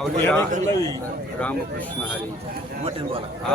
माऊली रामकृष्ण हरी.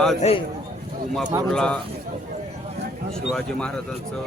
आज उमापूरला शिवाजी महाराजांचं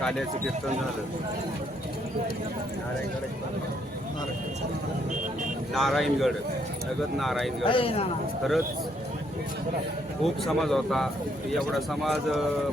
काल्याचं कीर्तन झालं. नारायणगड नगद नारायणगड खरंच खूप समाज होता. एवढा समाज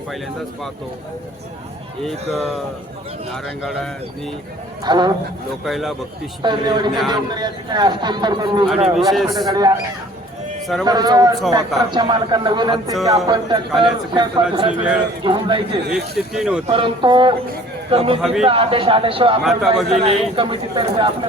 पहिल्यांदाच पाहतो. एक नारायणगडानी लोकायला भक्ती शिकवले, ज्ञान आणि विशेष सर्वांचा उत्सव होता. आजचं काल्याचं कीर्तनाची वेळ 1 ते 3 होती. भाविक माता भगिनी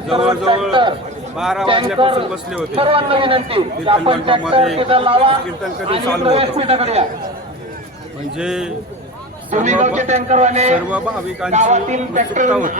जवळजवळ 12 वाजल्यापासून बसले होते कीर्तन मंडपामध्ये. कीर्तन कधी चालू होतं म्हणजे सर्व भाविकांची उत्सुकता होती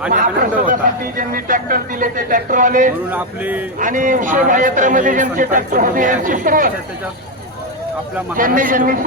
आणि आनंद होता. म्हणून आपले आपल्या महाराष्ट्रामध्ये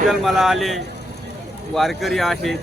जन्माला आले वारकरी आहेत,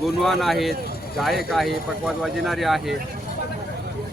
गुणवान आहेत, गायक आहे, पटवाद वाजविणारे आहेत.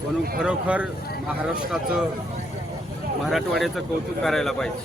म्हणून खरोखर महाराष्ट्राचं मराठवाड्याचं कौतुक करायला पाहिजे.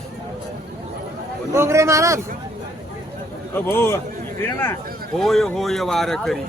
होय होय वारकरी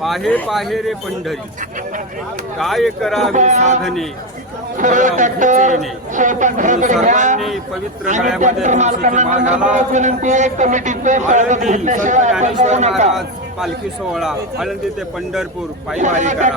पाहे पाहे रे पंढरी, काय करावे साधने सर्वांनी पवित्र गळ्यामध्ये ज्ञानेश्वर महाराज पालखी सोहळा आळंदी ते पंढरपूर पायवारी करा.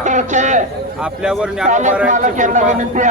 आपल्यावर ज्ञानोबारायांची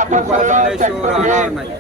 कृपा झाल्याशिवाय राहणार नाही.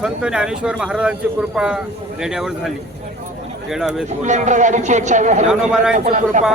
संत ज्ञानेश्वर महाराजांची कृपा रेड्यावर झाली, रेडावेत बोलला. ज्ञानोबारायांची कृपा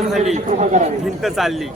झाली, भिंत चालली.